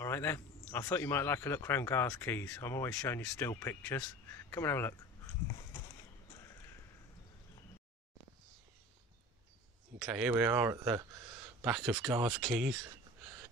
Alright then, I thought you might like a look around Gardd Quays. I'm always showing you still pictures. Come and have a look. Okay, here we are at the back of Gardd Quays.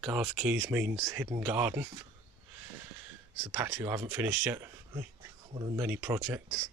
Gardd Quays means hidden garden. It's the patio I haven't finished yet. One of the many projects.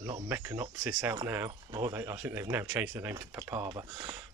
A lot of Mechanopsis out now. I think they've now changed their name to Papava,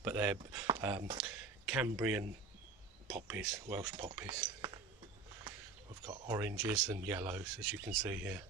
but they're Cambrian poppies, Welsh poppies. We've got oranges and yellows, as you can see here.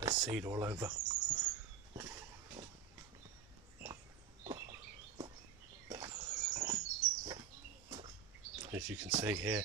There's seed all over. As you can see here.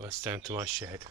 That's down to my shed.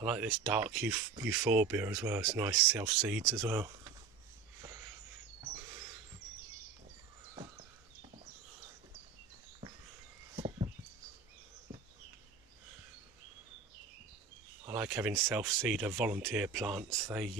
I like this dark euphorbia as well. It's nice self-seeds as well. I like having self-seeder volunteer plants. They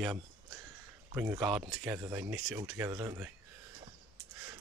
bring the garden together, they knit it all together, don't they?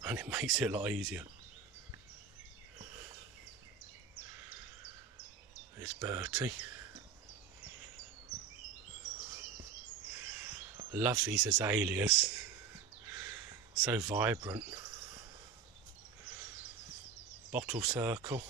And it makes it a lot easier. There's Bertie. I love these azaleas. So vibrant. Bottle circle.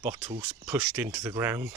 Bottles pushed into the ground.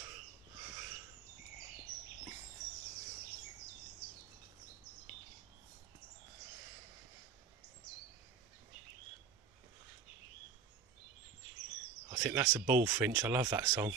I think that's a bullfinch. I love that song.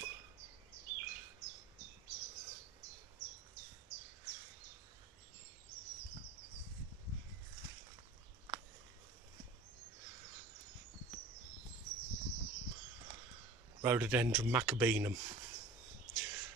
Rhododendron macabinum.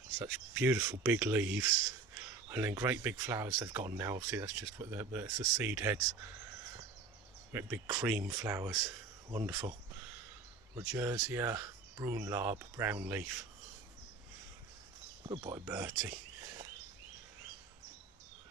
Such beautiful big leaves, and then great big flowers. They've gone now, obviously that's just what that's the seed heads. Great big cream flowers, wonderful. Rogersia brunlaub, brown leaf. Good boy Bertie.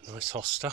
Nice hosta.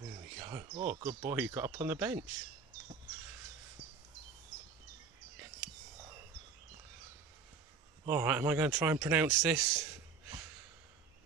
There we go. Oh, good boy, you got up on the bench. Alright, am I going to try and pronounce this?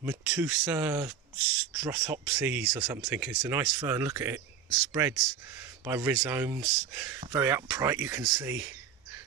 Metusa strathopsis or something. It's a nice fern, look at it. Spreads by rhizomes. Very upright, you can see.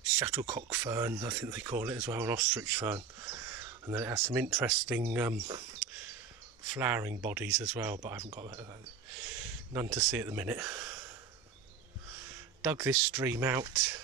Shuttlecock fern, I think they call it as well, an ostrich fern. And then it has some interesting flowering bodies as well, but I haven't got none to see at the minute. Dug this stream out.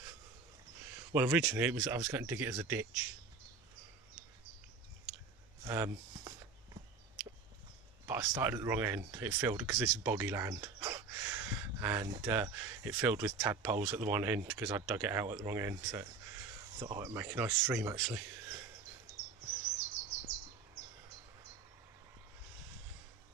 Well, originally I was going to dig it as a ditch. But I started at the wrong end. It filled, because this is boggy land, and it filled with tadpoles at the one end because I dug it out at the wrong end. So I thought, oh, it'd make a nice stream actually.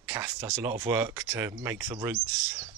Kath does a lot of work to make the roots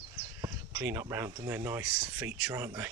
clean up round them. They're a nice feature, aren't they?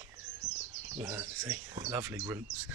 Look at that, see? Lovely roots.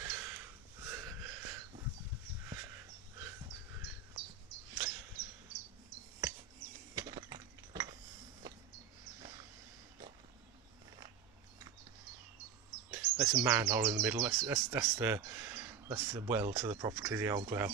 There's a manhole in the middle. That's the well to the property, the old well.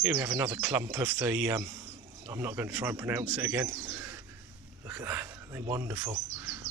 Here we have another clump of the. I'm not going to try and pronounce it again. Look at that, they're wonderful.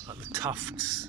Like the tufts,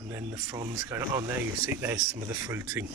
and then the fronds going on. There you see, there's some of the fruiting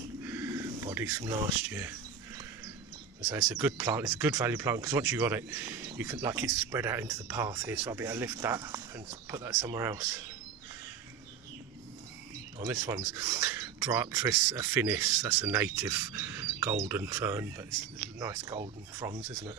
bodies from last year. So it's a good plant. It's a good value plant because once you got it, you can it's spread out into the path here. So I'll be able to lift that and put that somewhere else. On this one's Dryopteris affinis. That's a native golden fern, but it's nice golden fronds, isn't it?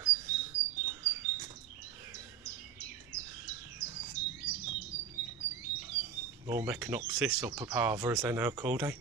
More Meconopsis, or Papava as they're now called, eh?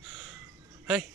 Hey,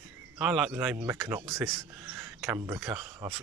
I like the name Meconopsis cambrica.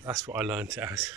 That's what I learnt it as.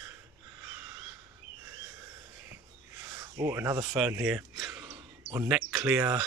Oh, another fern here. Orneclea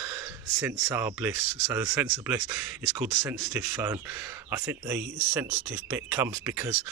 sensabilis. So the sensabilis is called the sensitive fern. I think the sensitive bit comes because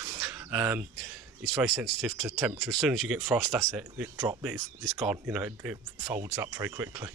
it's very sensitive to temperature. As soon as you get frost, that's it. It drops. It's gone. You know, it folds up very quickly.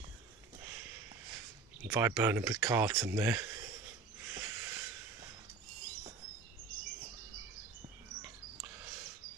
Viburnum picatum there.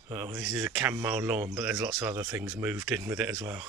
Oh, this is a chamomile lawn, but there's lots of other things moved in with it as well.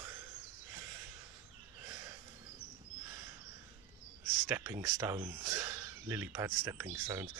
Stepping stones, lily pad stepping stones,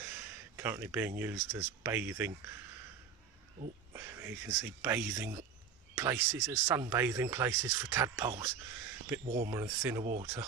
currently being used as bathing. Oh, you can see bathing places, sunbathing places for tadpoles. A bit warmer and thinner water.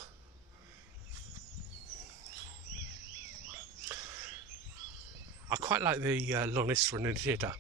I quite like the Lonisra nitida.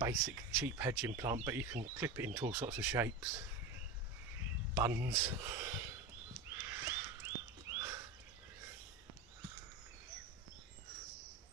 Basic cheap hedging plant, but you can clip it into all sorts of shapes. Buns.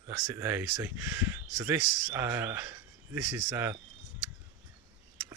That's it there, you see. So this is the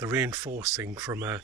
reinforcing from a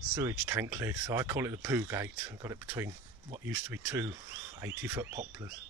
sewage tank lid. So I call it the poo gate. I've got it between what used to be two 80-foot poplars.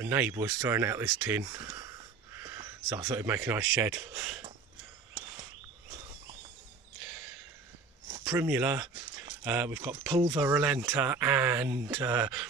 A neighbour was throwing out this tin, so I thought it'd make a nice shed. Primula, we've got Pulverulenta and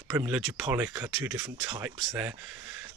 Primula japonica, two different types there.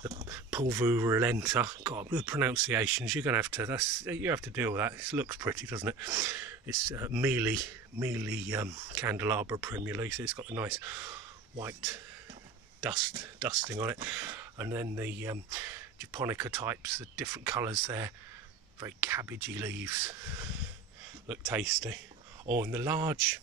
The Pulverulenta, God, with the pronunciations, you're going to have to, you have to deal with that. It looks pretty, doesn't it? It's mealy candelabra primula, so it's got the nice white dusting on it. And then the japonica types, the different colours there, very cabbagey leaves, look tasty. Or in the large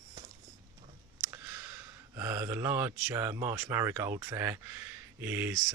marsh marigold there is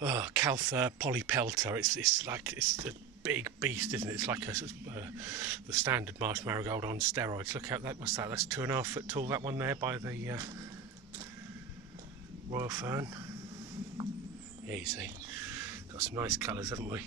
Caltha polypelta. It's a big beast, isn't it? It's like the standard marsh marigold on steroids. Look at that. What's that? That's 2.5 foot tall. That one there by the royal fern. Yeah, you see, got some nice colours, haven't we?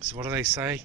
So what do they say?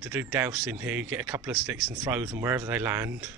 To do dousing here, you get a couple of sticks and throw them wherever they land.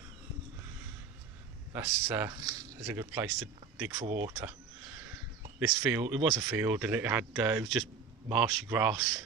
That's a good place to dig for water. This field, it was a field, and it was just marshy grass,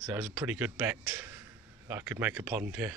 so it was a pretty good bet that I could make a pond here.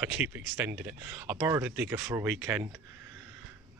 I keep extending it. I borrowed a digger for a weekend,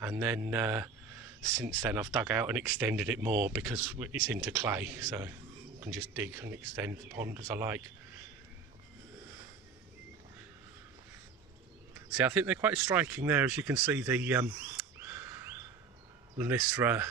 and then since then I've dug out and extended it more because it's into clay, so I can just dig and extend the pond as I like. See, I think they're quite striking there, as you can see the Lonisra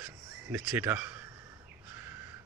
nitida,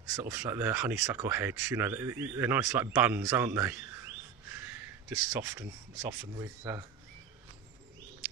sort of like the honeysuckle hedge. You know, they're nice like buns, aren't they? Just soften with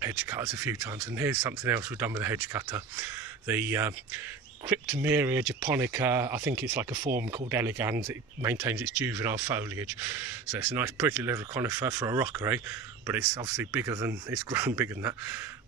hedge cutters a few times. And here's something else we've done with a hedge cutter. The Cryptomeria japonica, I think it's like a form called elegans. It maintains its juvenile foliage, so it's a nice pretty little conifer for a rockery, but it's obviously it's grown bigger than that.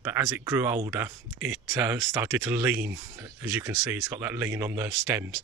But as it grew older, it started to lean. As you can see, it's got that lean on the stems.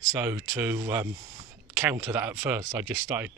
So to counter that, at first I just started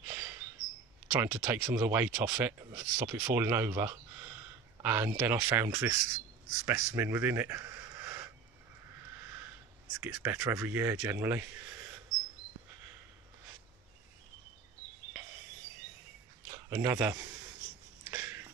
trying to take some of the weight off it, stop it falling over, and then I found this specimen within it. This gets better every year generally. Another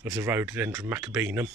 of the rhododendron macabinum.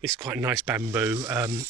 This is quite nice bamboo,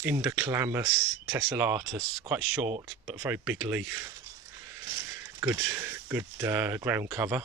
Indoclamus tessellatus, quite short but very big leaf. Good ground cover.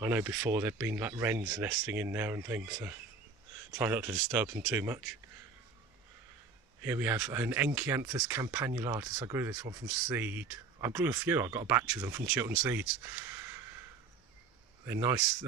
I know before there'd been like wrens nesting in there and things, so try not to disturb them too much. Here we have an Enchianthus campanulatus. I grew this one from seed. I grew a few. I got a batch of them from Chiltern Seeds. They're nice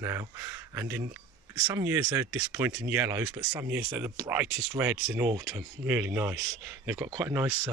now. And in some years they're disappointing yellows, but some years they're the brightest reds in autumn. Really nice. They've got quite a nice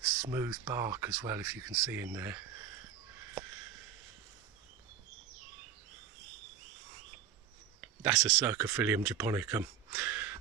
smooth bark as well, if you can see in there. That's a Cercophillium japonicum,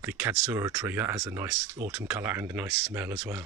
the Katsura tree. That has a nice autumn colour and a nice smell as well.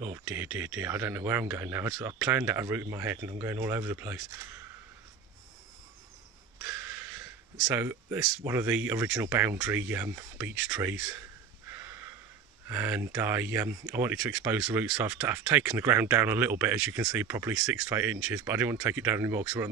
Oh dear, dear, dear. I don't know where I'm going now. I've planned out a route in my head and I'm going all over the place. So this is one of the original boundary beech trees, and I wanted to expose the roots, so I've taken the ground down a little bit, as you can see, probably 6 to 8 inches, but I didn't want to take it down anymore because I don't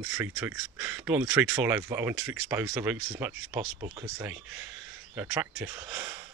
want the tree to fall over, but I wanted to expose the roots as much as possible because they're attractive.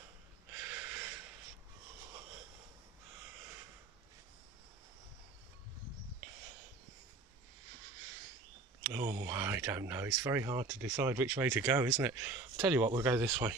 Oh, I don't know. It's very hard to decide which way to go, isn't it? I'll tell you what, we'll go this way.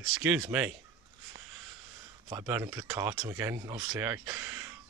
Excuse me if I burn a plicatum again. Obviously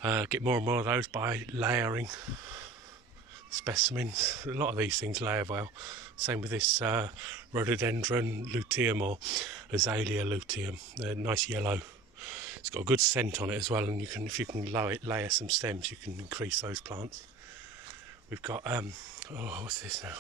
I get more and more of those by layering specimens. A lot of these things layer well. Same with this rhododendron luteum or azalea luteum. They're nice yellow. It's got a good scent on it as well, and if you can layer some stems, you can increase those plants. We've got what's this now?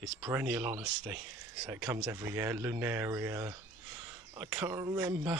It's perennial honesty, so it comes every year. Lunaria, I can't remember.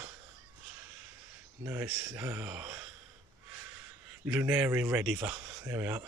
No, it's Lunaria rediva. There we are.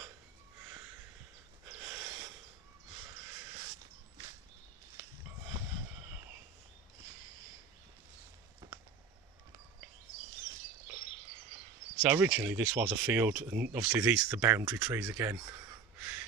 So originally this was a field, and obviously these are the boundary trees again.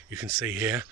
You can see here,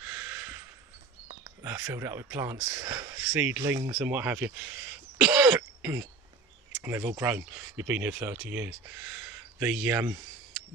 filled out with plants, seedlings and what have you. And they've all grown. We've been here 30 years. The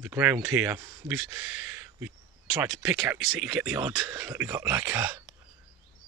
ground here, we tried to pick out. You see, you get the odd. Like we've got like a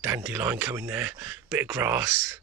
dandelion coming there, bit of grass.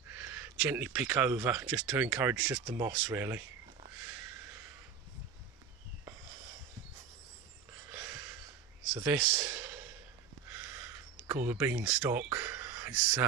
Gently pick over, just to encourage just the moss, really. So this, called the beanstalk, is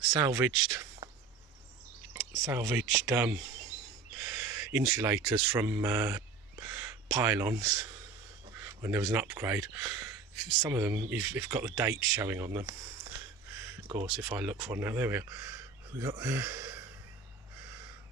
salvaged insulators from pylons when there was an upgrade. Some of them you've got the date showing on them. Of course, if I look for one now, there we are. We got there.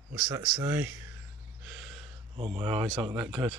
What's that say? Oh, my eyes aren't that good.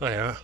There you are.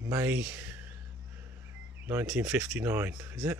May 1959, is it?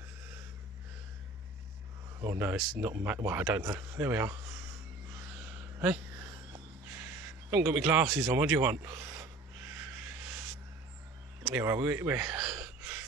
Oh no, it's not May. Well, I don't know. There we are. Hey, I haven't got my glasses on. What do you want? Anyway,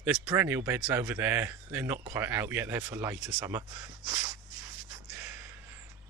there's perennial beds over there. They're not quite out yet. They're for later summer.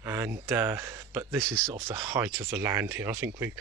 And but this is sort of the height of the land here. I think we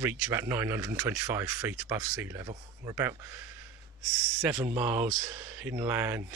reach about 925 feet above sea level. We're about 7 miles inland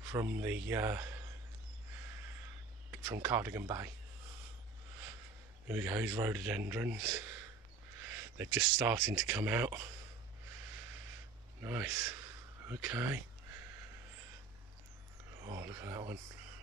from from Cardigan Bay. Here we go, these rhododendrons. They're just starting to come out. Nice. Okay. Oh, look at that one.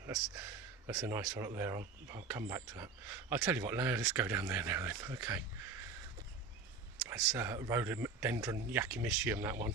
That's a nice one up there. I'll come back to that. I'll tell you what, let's go down there now then. Okay. That's rhododendron yakimisium, that one.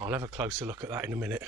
I'll have a closer look at that in a minute.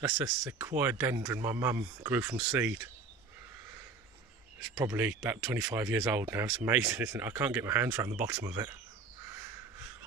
That's a sequoia dendron my mum grew from seed. It's probably about 25 years old now. It's amazing, isn't it? I can't get my hands around the bottom of it.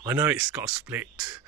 I know it's got a split.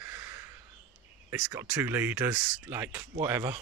It's got 2 leaders, like whatever.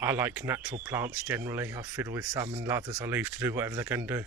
I like natural plants generally. I fiddle with some, and others I leave to do whatever they're going to do.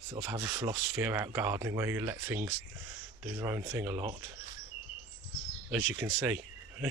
Sort of have a philosophy about gardening where you let things do their own thing a lot, as you can see. Eh?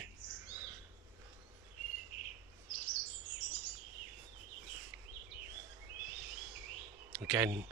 Again,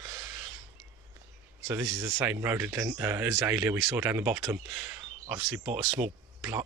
So this is the same rhododendron azalea we saw down the bottom. Obviously bought a small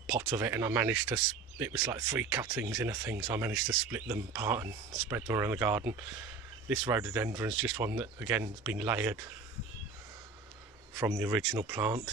pot of it, and I managed to, it was like 3 cuttings in a thing, so I managed to split them apart and spread them around the garden. This rhododendron is just one that again has been layered from the original plant.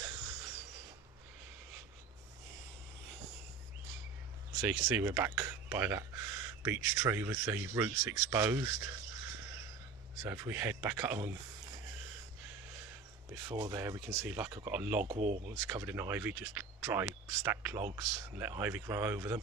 So you can see we're back by that beech tree with the roots exposed. So if we head back up on before there, we can see like I've got a log wall that's covered in ivy, just dry stacked logs and let ivy grow over them.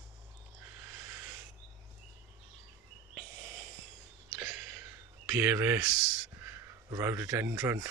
Pieris, rhododendron.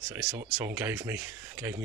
So someone gave me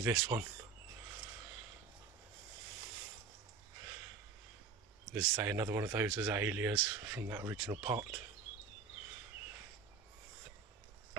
this one. There's, say, another one of those azaleas from that original pot.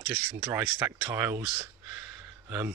Just some dry stacked tiles, a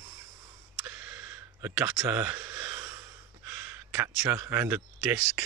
gutter catcher and a disc.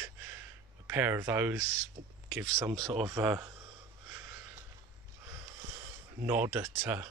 A pair of those give some sort of nod at sort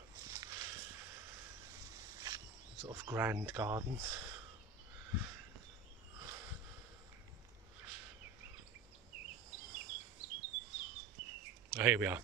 of grand gardens. Oh, here we are.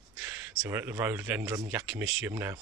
So we're at the rhododendron Yakimishim now.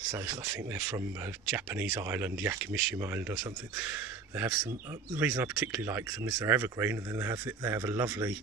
So I think they're from a Japanese island, Yakimishim Island or something. They have some. The reason I particularly like them is they're evergreen, and then they have a lovely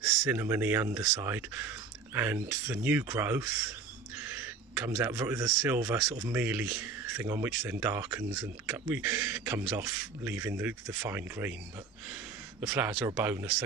cinnamony underside, and the new growth comes out with a silver sort of mealy thing on which then darkens and comes off, leaving the fine green. But the flowers are a bonus.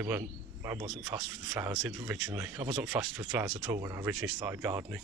I wasn't fussed with the flowers originally. I wasn't fussed with flowers at all when I originally started gardening.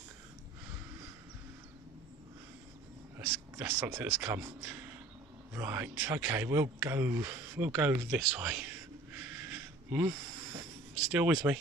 That's something that's come. Right, okay, we'll go this way. Still with me?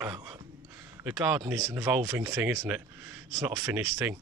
Oh, the garden is an evolving thing, isn't it? It's not a finished thing.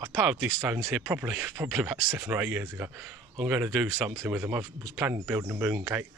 I've piled these stones here probably about 7 or 8 years ago. I'm going to do something with them. I was planning on building a moon gate.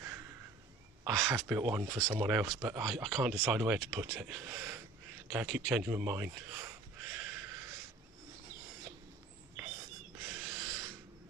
I have built one for someone else, but I can't decide where to put it. Okay, I keep changing my mind.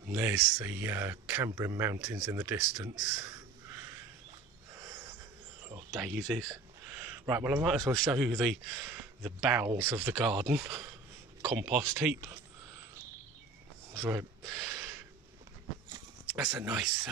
And there's the Cambrian Mountains in the distance. Oh, daisies. Right, well I might as well show you the bowels of the garden. Compost heap. So that's a nice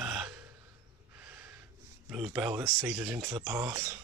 bluebell that's seeded into the path.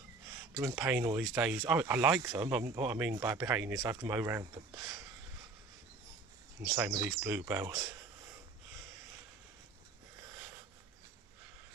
I've been paying all these days. I like them. What I mean by paying is I have to mow around them. And same with these bluebells.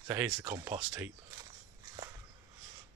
So here's the compost heap.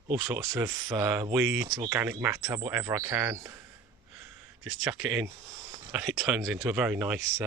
All sorts of weeds, organic matter, whatever I can. Just chuck it in, and it turns into a very nice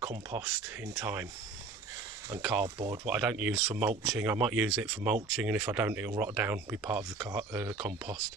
compost in time. And cardboard, what I don't use for mulching, I might use it for mulching, and if I don't, it'll rot down, be part of the compost.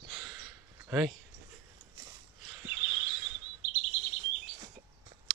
Hey?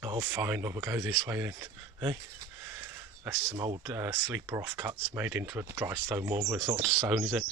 Oh, fine, well, we'll go this way then. Hey? That's some old sleeper offcuts made into a dry stone wall. It's not stone, is it?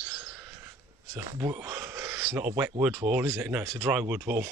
It's not a wet wood wall, is it? No, it's a dry wood wall.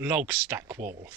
Log stack wall.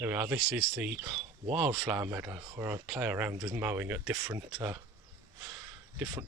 There we are. This is the wildflower meadow where I play around with mowing at different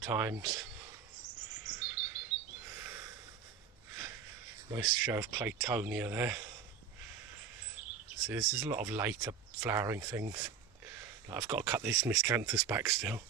times. Nice show of Claytonia there. See, this is a lot of later flowering things. I've got to cut this miscanthus back still.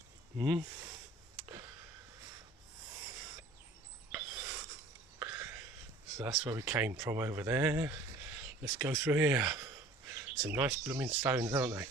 So that's where we came from over there. Let's go through here. Some nice blooming stones, aren't they?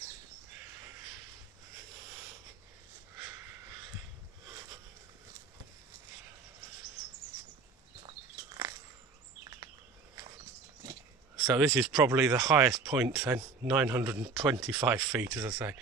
So this is probably the highest point then, 925 feet, as I say.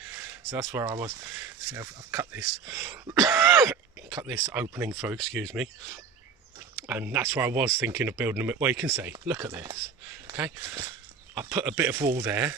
So that's where I was. See, I've cut this, cut this opening through, excuse me. And that's where I was thinking of building them. Well, you can see, look at this, okay? I put a bit of wall there.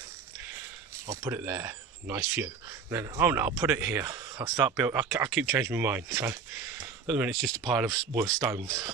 I'll put it there. nice view. And then, oh no, I'll put it here. I'll start building. I keep changing my mind. So at the minute it's just a pile of wood stones.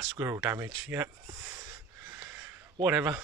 Squirrel damage, yeah. Whatever.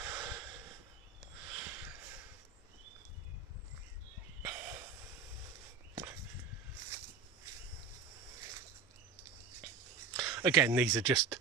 Again, these are just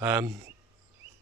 a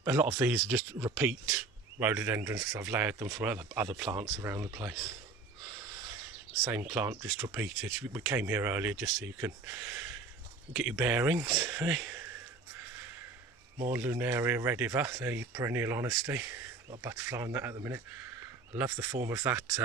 lot of these are just repeat rhododendrons because I've layered them from other plants around the place. Same plant, just repeated. We came here earlier just so you can get your bearings. Eh? More Lunaria rediva, the perennial honesty. Got a butterfly on that at the minute. I love the form of that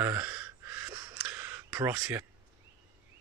Parotia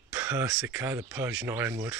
persica, the Persian ironwood.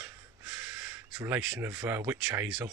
It's a relation of witch hazel.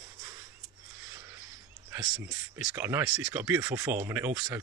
It's got a beautiful form, and it also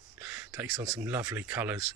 takes on some lovely colours.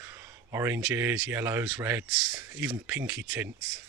Oranges, yellows, reds, even pinky tints.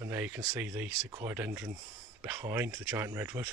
And there you can see the sequoiadendron behind the giant redwood.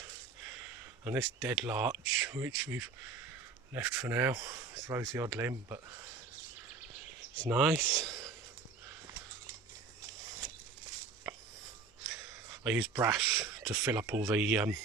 And this dead larch, which we've left for now, throws the odd limb, but it's nice. I use brash to fill up all the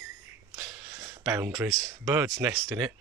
boundaries. Birds nest in it,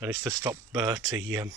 and it's to stop Bertie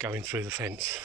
going through the fence.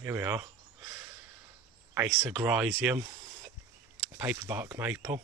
Here we are. Acergrysium, paperbark maple,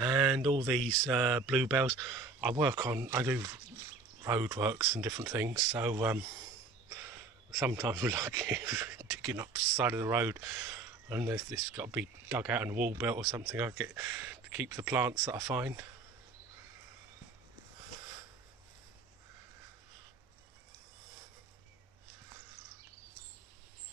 and all these bluebells. I do roadworks and different things, so sometimes we're lucky digging up the side of the road and this got to be dug out and wall built or something. I get to keep the plants that I find.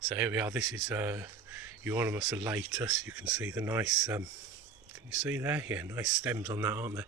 So here we are. This is Euonymus elatus. You can see the nice, can you see there? Yeah, nice stems on that, aren't there?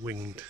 Winged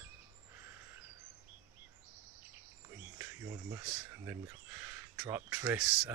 Euonymus. And then we've got Drypteris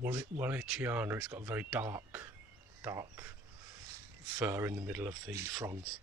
Walliciana. It's got a very dark fur in the middle of the fronds.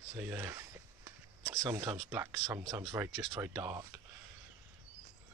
See there? Sometimes black, sometimes just very dark.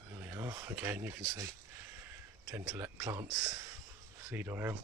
There we are. Again, you can see. Tend to let plants seed around.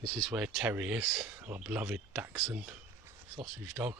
This is where Terry is, our beloved Dachshund sausage dog.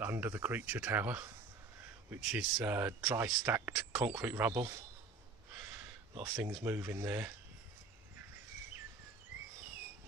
Under the creature tower, which is dry stacked concrete rubble. A lot of things move in there.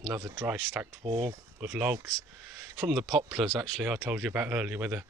Another dry stacked wall with logs. From the poplars actually I told you about earlier where the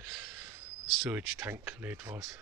sewage tank lid was.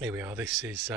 Here we are, this is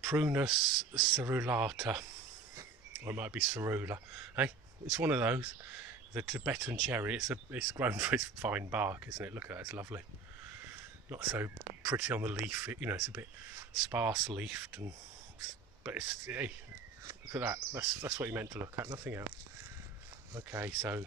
Prunus cerulata, or it might be cerula. Hey, it's one of those. The Tibetan cherry, it's grown for its fine bark, isn't it? Look at that, it's lovely. Not so pretty on the leaf, it's a bit sparse leafed, but it's, hey, look at that, that's what you meant to look at, nothing else. Okay, so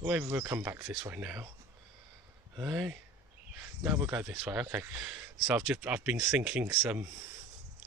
maybe we'll come back this way now. Hey? No, we'll go this way, okay. So I've been sinking some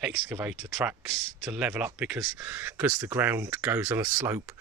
excavator tracks to level up because the ground goes on a slope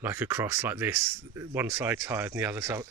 like across like this. One side's higher than the other, so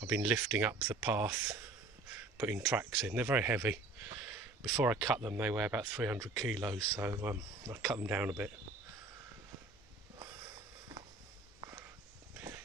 I've been lifting up the path, putting tracks in. They're very heavy. Before I cut them, they weigh about 300 kilos, so I cut them down a bit.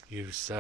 Use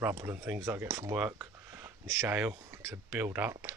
rubble and things I get from work and shale to build up.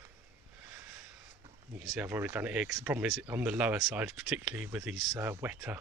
You can see I've already done it here, 'cause the problem is on the lower side, particularly with these wetter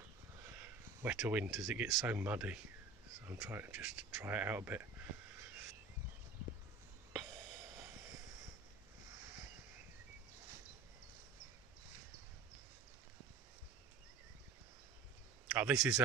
winters, it gets so muddy. So I'm trying to just try it out a bit. Oh, this is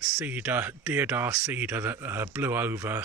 cedar, deodar cedar that blew over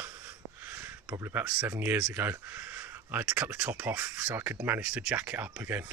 probably about 7 years ago. I had to cut the top off so I could manage to jack it up again.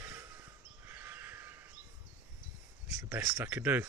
It's the best I could do.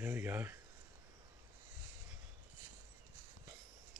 There we go.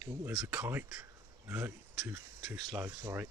Oh, there's a kite. No, too slow, sorry.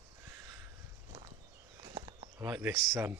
I like this, I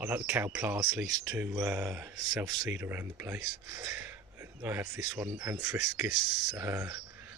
like the cow parsleys to self-seed around the place. I have this one, Anthriscus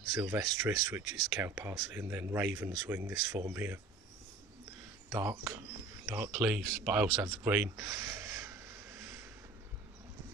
sylvestris, which is cow parsley, and then ravenswing, this form here. Dark leaves, but I also have the green,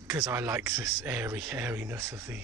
because I like this airiness of the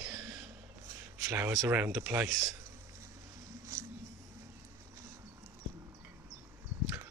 flowers around the place.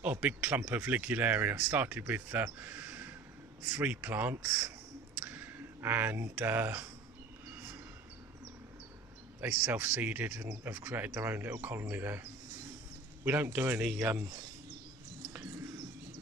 Oh, big clump of ligularia. I started with 3 plants, and they self-seeded and have created their own little colony there. We don't do any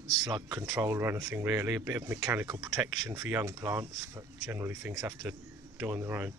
slug control or anything really, a bit of mechanical protection for young plants, but generally things have to do on their own.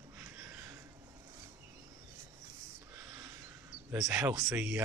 There's a healthy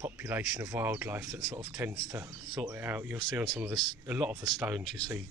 population of wildlife that sort of tends to sort it out. You'll see on some of a lot of the stones you see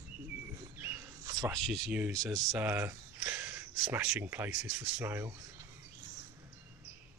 thrushes used as smashing places for snails,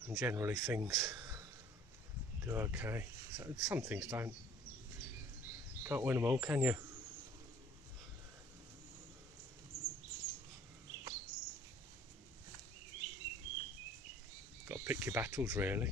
and generally things do okay. So some things don't. Can't win them all, can you? Got to pick your battles really.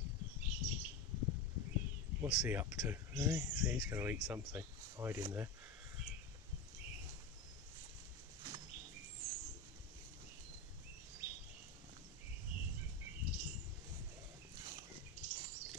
What's he up to? Eh? See, he's going to eat something. Hide in there.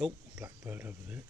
Oh, blackbird over there.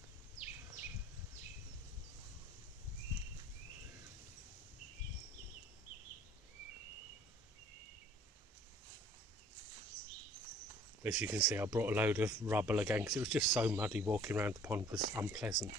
As you can see, I brought a load of rubble again because it was just so muddy. Walking around the pond was unpleasant.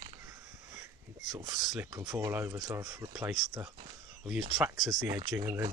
You'd sort of slip and fall over, so I've replaced I've used tracks as the edging and then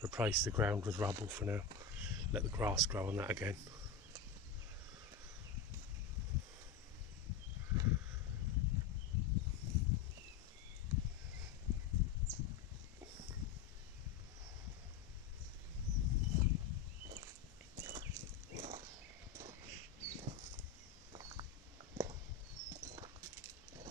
replaced the ground with rubble for now. Let the grass grow on that again.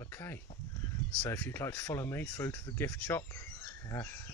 Okay, so if you'd like to follow me through to the gift shop,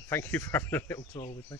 thank you for having a little tour with me.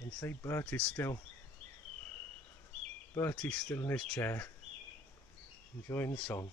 And see, Bertie's still in his chair, enjoying the song.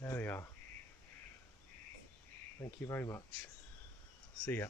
There we are. Thank you very much. See ya.